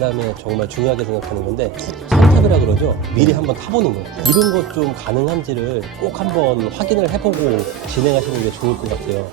그다음에 정말 중요하게 생각하는 건데 선탑이라 그러죠. 미리 한번 타보는 거. 이런 것 좀 가능한지를 꼭 한번 확인을 해보고 진행하시는 게 좋을 것 같아요.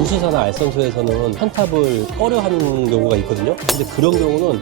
우수사나 알선소에서는 선탑을 꺼려하는 경우가 있거든요. 근데 그런 경우는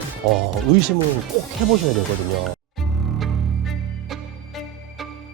의심을 꼭 해보셔야 되거든요.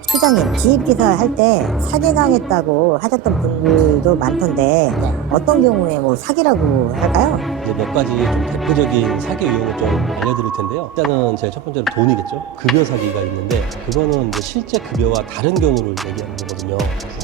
시장님, 기입기사 할 때 사기당했다고 하셨던 분들도 많던데 어떤 경우에 뭐 사기라고 할까요? 이제 몇 가지 좀 대표적인 사기 유형을 좀 알려드릴 텐데요. 일단은 제일 첫 번째로 돈이겠죠. 급여 사기가 있는데 그거는 이제 실제 급여와 다른 경우를 얘기하는 거거든요.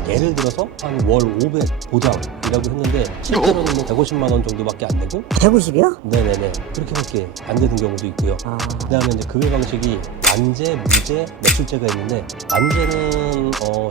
예를 들어서 한 월 500 보장이라고 했는데 실제로는 뭐 150만 원 정도밖에 안 되고 150이요? 네네네 그렇게밖에 안 되는 경우도 있고요. 그다음에 이제 급여 방식이 만재, 무재, 매출제가 있는데 만재는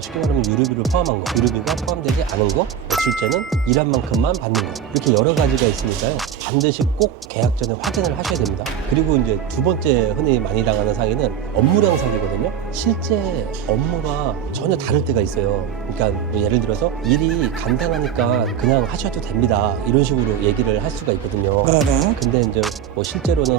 쉽게 말하면 유류비를 포함한 거, 유류비가 포함되지 않은 거, 매출제는 일한 만큼만 받는 거 이렇게 여러 가지가 있으니까요. 반드시 꼭 계약 전에 확인을 하셔야 됩니다. 그리고 이제 두 번째 흔히 많이 당하는 사기는 업무량 사기거든요. 실제 업무가 전혀 다를 때가 있어요. 그러니까 뭐 예를 들어서 일이 간단하니까 그냥 하셔도 됩니다. 이런 식으로 얘기를 할 수가 있거든요. 네네. 근데 이제 뭐 실제로는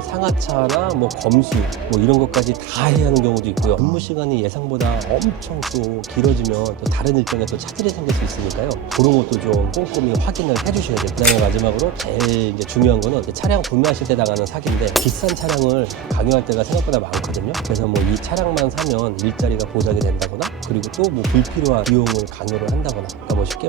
상하차나 뭐 검수 뭐 이런 것까지 다 해야 하는 경우도 있고요. 근무 시간이 예상보다 엄청 또 길어지면 또 다른 일정에 또 차질이 생길 수 있으니까요. 그런 것도 좀 꼼꼼히 확인을 해주셔야 돼요. 그다음에 마지막으로 제일 이제 중요한 거는 차량 구매하실 때 당하는 사기인데 비싼 차량을 강요할 때가 생각보다 많거든요. 그래서 뭐 이 차량만 사면 일자리가 보장이 된다거나 그리고 또 뭐 불필요한 비용을 강요를 한다거나 그러니까 뭐 쉽게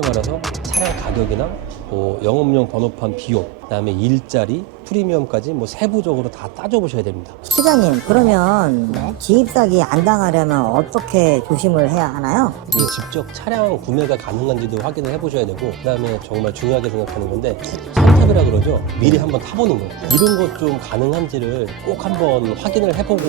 말해서 차량 가격이나 뭐 영업용 번호판 비용 그다음에 일자리 프리미엄까지 뭐 세부적으로 다 따져보셔야 됩니다. 시장님, 그러면 기입사기 안 당하려면 어떻게 조심을 해야 하나요? 이제 직접 차량 구매가 가능한지도 확인을 해보셔야 되고 그다음에 정말 중요하게 생각하는 건데 선탑이라 그러죠. 미리 한번 타보는 거. 이런 것 좀 가능한지를 꼭 한번 확인을 해보고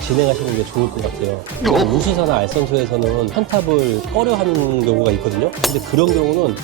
진행하시는 게 좋을 것 같아요. 우수사나 알선소에서는 선탑을 꺼려하는 경우가 있거든요. 근데 그런 경우는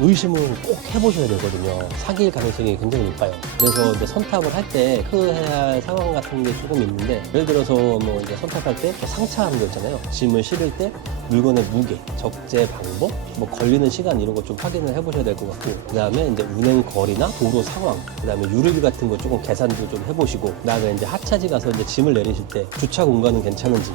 의심을 꼭 해보셔야 되거든요. 사기일 가능성이 굉장히 높아요. 그래서 이제 선탑을 할 때 해야 할 상황 같은 게 조금 있는데 예를 들어서 뭐 이제 선탑할 때 상차하는 거 있잖아요. 짐을 실을 때 물건의 무게, 적재 방법, 뭐 걸리는 시간 이런 거 좀 확인을 해보셔야 될 것 같고 그다음에 이제 운행 거리나 도로 상황, 그다음에 유류비 같은 거 조금 계산도 좀 해보시고 그다음에 이제 하차지 가서 이제 짐을 내리실 때 주차 공간은 괜찮은지,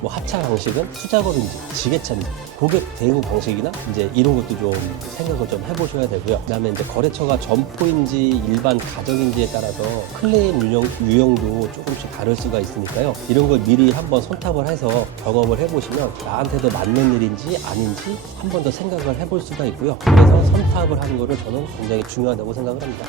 뭐 하차 방식은 수작업인지, 지게차인지, 고객 대응 방식이나 이제 이런 것도 좀 생각을 좀 해보셔야 되고요. 그다음에 이제 거래처가 점포인지 일반 가정인지에 따라서 클레임 유형도 조금씩 다를 수가 있으니까요. 이런 걸 미리 한번 선탑을 해서 경험을 해보시면 나한테도 맞는 일인지 아닌지 한 번 더 생각을 해볼 수가 있고요. 그래서 선탑을 하는 거를 저는 굉장히 중요하다고 생각을 합니다.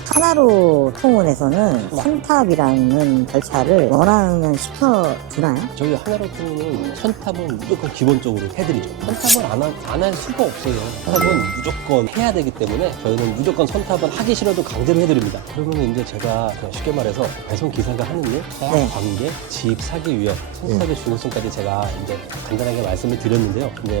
하나로 통운에서는 선탑이라는 절차를 원하면 시켜주나요? 저희 하나로통은 선탑은 무조건 기본적으로 해드리죠. 선탑을 안 할 수가 없어요. 선탑은 무조건 해야 되기 때문에 저희는 무조건 선탑은 하기 싫어도 강제로 해드립니다. 그러면 이제 제가 그냥 쉽게 말해서 배송 기사가 하는 일, 관계, 지입 사기 유형, 선탑의 중요성까지 제가 이제 간단하게 말씀을 드렸는데요. 근데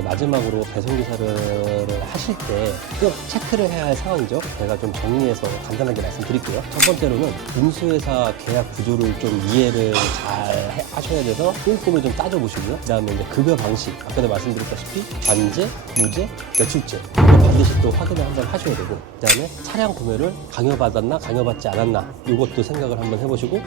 마지막으로 배송 기사를 하실 때 꼭 체크를 해야 할 상황이죠. 제가 좀 정리해서 간단하게 말씀드릴게요. 첫 번째로는 운수회사 계약 구조를 좀 이해를 잘 하셔야 돼서 꼼꼼히 좀 따져보시고요. 그 다음에 이제 급여 방식, 아까도 말씀드렸다시피 관제, 무제, 매출제 이거 반드시 또 확인을 한번 하셔야 되고 그 다음에 차량 구매를 강요받았나 강요받지 않았나 이것도 생각을 한번 해보시고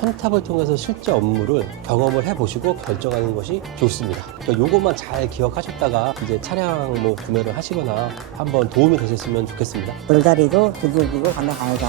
선탑을 통해서 실제 업무를 경험을 해보시고 결정하는 것이 좋습니다. 그러니까 요것만 잘 기억하셨다가 이제 차량 뭐 구매를 하시거나 한번 도움이 되셨으면 좋겠습니다. 돌다리도 두들기고 건너가야죠.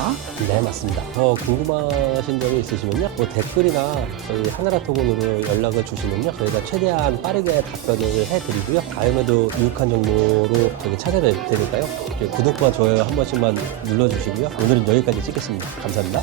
네, 맞습니다. 더 궁금하신 점이 있으시면요. 뭐 댓글이나 저희 하나라토건으로 연락을 주시면요. 저희가 최대한 빠르게 답변을 해드리고요. 다음에도 유익한 정보로 저기 찾아뵐 테니까요. 구독과 좋아요 한 번씩만 눌러주시고요. 오늘은 여기까지 찍겠습니다. 감사합니다.